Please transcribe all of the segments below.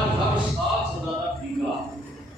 ہمارا گھر ساتھ سے زیادہ پھیکا،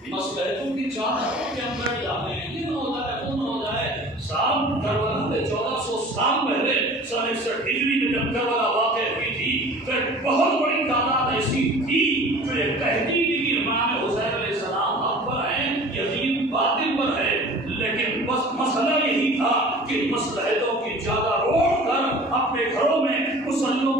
مسلحتوں کی چاہتوں کے اندر جانے یہ نہ ہو جائے وہ نہ ہو جائے۔ شام کربلا میں 1400 سال پہلے سن 61 ہجری میں جب کربلا واقع ہوئی تھی تو ایک بہت بڑی تعداد ایسی تھی جو یہ کہتی تھی کہ امام حسین علیہ السلام حق پر ہیں، یزید باطل پر ہے، لیکن بس مسئلہ یہی تھا کہ مصلحتوں کی زیادہ روڑ کر اپنے گھروں میں مسلمانوں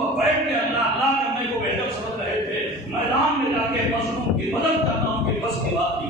پر بیٹھ کے اللہ کرنے کو بہتر سمجھ رہے تھے، میدان میں جا کے مظلوم کی مدد کرنا ان کی بس کی بات تھی۔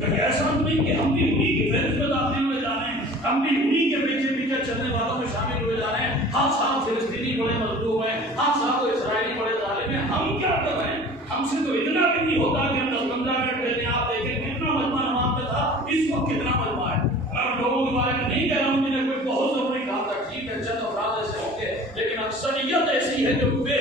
کہیں ایسا نہیں کہ ہم بھی انہیں کی فہرست میں داخل ہوئے جا رہے ہیں، ہم بھی انہیں کے پیچھے پیچھے چلنے والوں میں شامل ہوئے جا رہے ہیں۔ ہر سال فلسطینی بڑے مظلوم ہیں، ہر سال تو اسرائیلی بڑے ظالم ہیں، ہم کیا کر رہے ہیں؟ ہم سے تو اتنا بھی نہیں ہوتا کہ ہم 10-15 منٹ پہلے آپ دیکھیں کتنا مجمع نماز میں تھا، اس وقت کتنا مجمع ہے۔ میں لوگوں کے بارے میں نہیں کہہ رہا ہوں جنہیں کوئی بہت ضروری کام تھا، ٹھیک ہے چند افراد ایسے ہوں گے، لیکن اکثریت ایسی ہے جو بے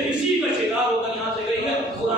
حسی کا شکار ہو کر یہاں سے گئی ہے۔ خدا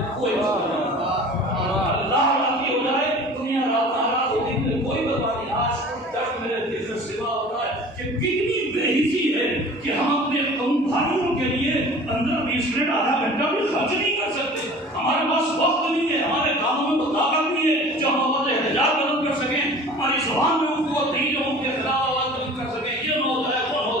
کوئی اللہ راضی ہو جائے، دنیا ناراض ہوتی ہے، کوئی پرواہ نہیں۔ آج تک میرے دل سے سوا ہوتا ہے کہ کتنی بے حسی ہے کہ ہم اپنے قوم بھائیوں کے لیے 15-20 منٹ آدھا گھنٹہ بھی خرچ نہیں کر سکتے۔ ہمارے پاس وقت نہیں ہے، ہمارے کاموں میں تو طاقت نہیں ہے جو ہم آواز احتجاج بلند کر سکیں، ہماری زبان میں قوت نہیں جو ہم کے خلاف آواز بلند کر سکیں۔ یہ نہ ہو جائے وہ نہ ہو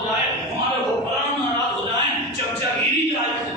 جائے، ہمارے حکمران ناراض ہو جائیں، چمچہ گیری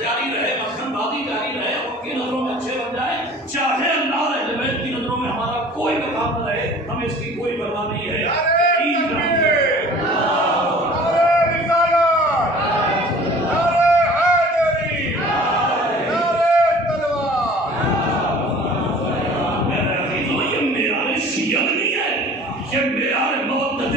جاری رہے، مسکن بازی جاری رہے، ان کی نظروں میں اچھے بن جائیں، چاہے اللہ اہل بیت کی نظروں میں ہمارا کوئی مقام نہ رہے، ہمیں اس کی کوئی پرواہ نہیں ہے۔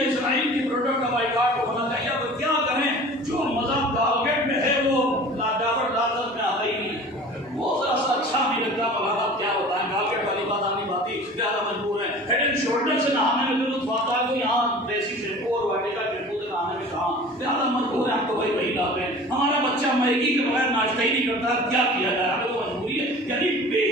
اسرائیل کی پروڈکٹ کا بائیکاٹ ہونا چاہیے، اب کیا کریں؟ جو مذہب ٹارگیٹ میں ہے وہ ڈاور لازت میں آتا ہی نہیں، وہ ذرا سا اچھا نہیں لگتا، ملاقات کیا ہوتا ہے، ٹارگیٹ والی بات آنی باتی زیادہ مجبور ہے۔ ہیڈ اینڈ شولڈر سے نہانے میں لطف آتا ہے، تو یہاں دیسی شیمپو اور واٹے کا شیمپو سے نہانے میں کہاں زیادہ مجبور ہے، ہم تو وہی لاتے ہیں۔ ہمارا بچہ میگی کے بغیر ناشتہ ہی نہیں کرتا، کیا کیا جائے؟ ہمیں تو مجبوری ہے۔ یعنی بے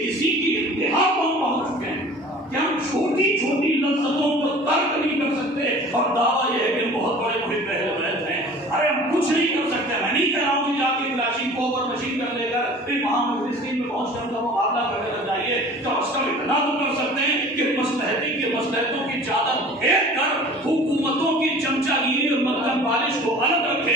حسی کی انتہا کو ہم پہنچ چکے ہیں کہ ہم چھوٹی چھوٹی لذتوں کو ترک نہیں کر سکتے، اور دعویٰ یہ ہے کہ بہت بڑے محب اہل بیت ہیں۔ ارے ہم کچھ نہیں کر سکتے، میں نہیں کہہ رہا ہوں کہ جا کے کلاشی کو اور مشین کر لے کر پھر وہاں فلسطین میں پہنچ کر ان کا مقابلہ کرنے لگ جائیے، کم از کم اتنا تو کر سکتے ہیں کہ مصلحتوں کی چادر پھینک کر حکومتوں کی چمچہ گیری اور مکھن پالش کو الگ رکھے،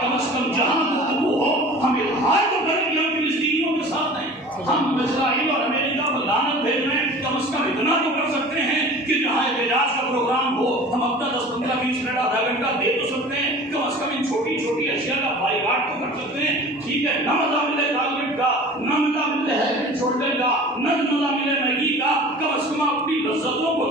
کم از کم جہاں گفتگو ہو ہم اظہار تو کریں کہ ہم فلسطینیوں کے ساتھ ہیں، ہم اسرائیل اور امریکہ کو لعنت بھیج رہے ہیں، کم از کم اتنا تو کر سکتے ہیں کہ جہاں احتجاج کا پروگرام ہو ہم اپنا 10-15-20 منٹ آدھا گھنٹہ دے تو سکتے ہیں، کم از کم ان چھوٹی چھوٹی اشیاء کا بائیکاٹ تو کر سکتے ہیں۔ ٹھیک ہے، نہ مزہ ملے ٹارگیٹ کا، نہ مزہ ملے ہیڈ اینڈ شولڈر کا، نہ مزہ ملے میگی کا، کم از کم اپنی لذتوں کو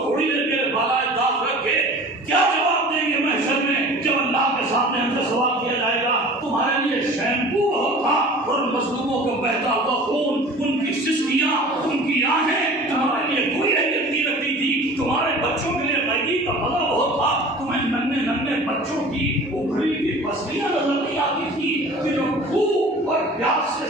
تھوڑی دیر کے بالائے داغ رکھ کے کیا جواب دیں گے محشر میں جب اللہ کے سامنے ہم سے سوال کیا جائے گا؟ تمہارے لیے شیمپو بہت تھا اور ان مظلوموں کو بہتا ہوا خون، ان کی سسکیاں، ان کی آہیں تمہارے لیے کوئی اہمیت نہیں رکھتی تھی، تمہارے بچوں کے لیے میگی کا مزہ بہت تھا، تمہیں ننھے بچوں کی اکھڑی کی پسلیاں نظر نہیں آتی تھی کہ جو بھوک اور پیاس سے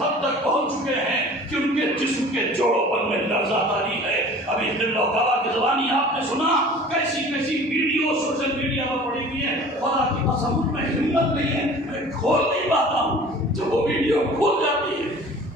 حد تک پہنچ چکے ہیں کہ ان کے جسم کے جوڑوں پر میں لرزہ تاری ہے۔ ابھی دل و گواہ کی زبانی آپ نے سنا، کیسی کیسی ویڈیو سوشل میڈیا پر پڑی ہوئی ہے، خدا کی قسم میں ہمت نہیں ہے، میں کھول نہیں پاتا ہوں، جب وہ ویڈیو کھول جاتی ہے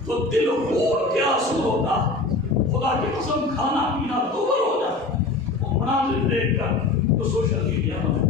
تو دل پھوٹ کے آنسو ہوتا، خدا کی قسم کھانا پینا دوبر ہو جاتا، وہ مناظر دیکھ کر تو سوشل میڈیا پر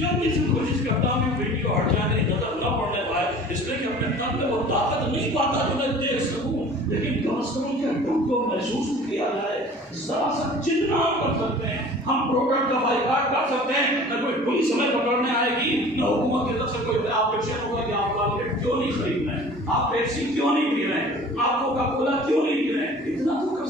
جب اس کوشش کرتا ہوں کہ ویڈیو ہٹ جانے نظر نہ پڑنے پائے، اس لیے کہ اپنے تن میں وہ طاقت نہیں پاتا جو میں دیکھ سکوں، لیکن کم از کم کے دکھ کو محسوس کیا جائے، ذرا سا جتنا ہم کر سکتے ہیں ہم پروڈکٹ کا بائیکاٹ کر سکتے ہیں۔ نہ کوئی پولیس ہمیں پکڑنے آئے گی، نہ حکومت کی طرف سے کوئی آپریشن ہوگا کہ آپ کارپیٹ کیوں نہیں خرید رہے ہیں، آپ پیپسی کیوں نہیں پی رہے ہیں، آپ کوکا کولا کیوں نہیں پی رہے ہیں، اتنا تو کر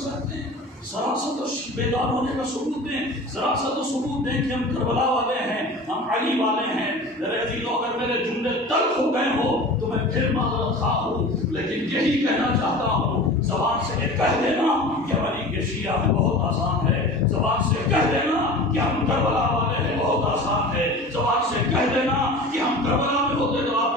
سکتے ہیں۔ ذرا سا تو بیدار ہونے کا ثبوت دیں، ذرا سا تو ثبوت دیں کہ ہم کربلا والے ہیں، ہم علی والے ہیں۔ میرے دلوں اگر میرے جملے تلخ ہو گئے ہو تو میں پھر معذرت خواہ ہوں، لیکن یہی کہنا چاہتا ہوں، زبان سے کہہ دینا کہ علی کے شیعہ میں بہت آسان ہے، زبان سے کہہ دینا کہ ہم کربلا والے ہیں بہت آسان ہے، زبان سے کہہ دینا کہ ہم کربلا میں ہوتے تو آپ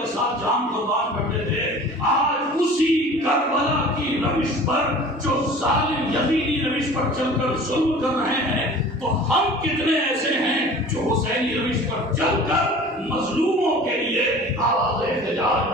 کے ساتھ جان قربان کرتے تھے۔ آج اسی کربلا کی روش پر جو ظالم یزیدی روش پر چل کر ظلم کر رہے ہیں، تو ہم کتنے ایسے ہیں جو حسینی روش پر چل کر مظلوموں کے لیے آواز احتجاج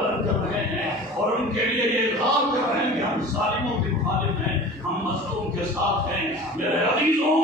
ساتھ ہیں۔ میرے عزیزوں،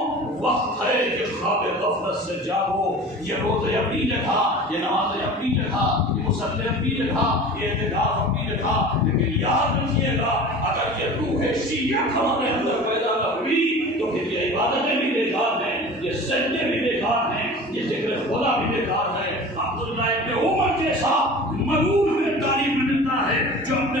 وقت ہے کہ خواب غفلت سے جاگو۔ یہ روزے اپنی جگہ، یہ نمازیں اپنی جگہ، یہ مصلے اپنی جگہ، یہ اعتکاف اپنی جگہ، لیکن یاد رکھیے گا اگر یہ روح شیعت ہمارے اندر پیدا نہ ہوئی تو پھر یہ عبادتیں بھی بیکار ہیں، یہ سجدے بھی بیکار ہیں، یہ ذکر خدا بھی بیکار ہے۔ عبداللہ ابن عمر جیسا مغرور ہوئے تعلیم میں ملتا ہے جو اپنے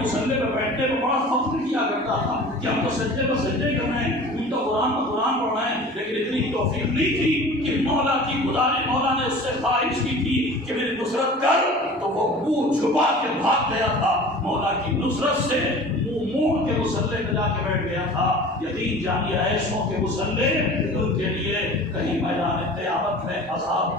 مسلے پہ بیٹھنے کو بڑا فخر کیا کرتا تھا کہ ہم تو سجدے پر سجدے کر رہے ہیں، ہم تو قرآن پر قرآن پڑھ رہے ہیں، لیکن اتنی توفیق نہیں تھی کہ مولا کی گزارش مولا نے اس سے خواہش کی تھی کہ میری نصرت کر، تو وہ منہ چھپا کے بھاگ گیا تھا۔ مولا کی نصرت سے منہ موڑ کے مسلے پہ جا کے بیٹھ گیا تھا۔ یتیم جانی ایسوں کے مسلے ان کے لیے کہیں میدان قیامت میں عذاب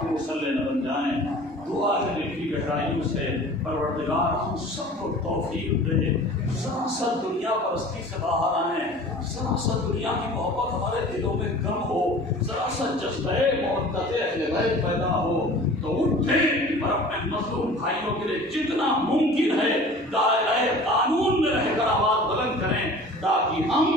کے مسلے نہ بن جائیں۔ دعا کے لکھی گہرائیوں سے پروردگار ہم سب کو توفیق دے، ذرا سا دنیا پرستی سے باہر آئیں، ذرا سا دنیا کی محبت ہمارے دلوں میں کم ہو، ذرا سا جذبہ محبت اہل بیت پیدا ہو تو اٹھیں اور اپنے مظلوم بھائیوں کے لیے جتنا ممکن ہے دائرۂ قانون میں رہ کر آواز بلند کریں تاکہ ہم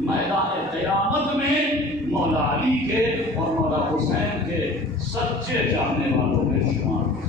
میدان قیامت میں مولا علی کے اور مولا حسین کے سچے جاننے والوں میں شمار ہوں۔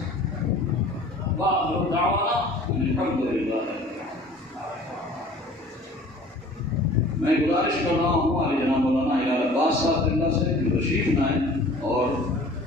وآخر دعوانا الحمدللہ۔ میں گزارش کر رہا ہوں علی جناب مولانا ہلال عباس صاحب زندہ سے کہ تشریف لائیں اور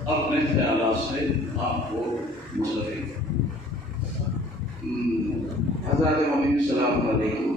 اپنے خیالات سے آپ کو مستفید۔ حضرات مومنین السلام علیکم۔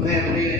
میں اپنے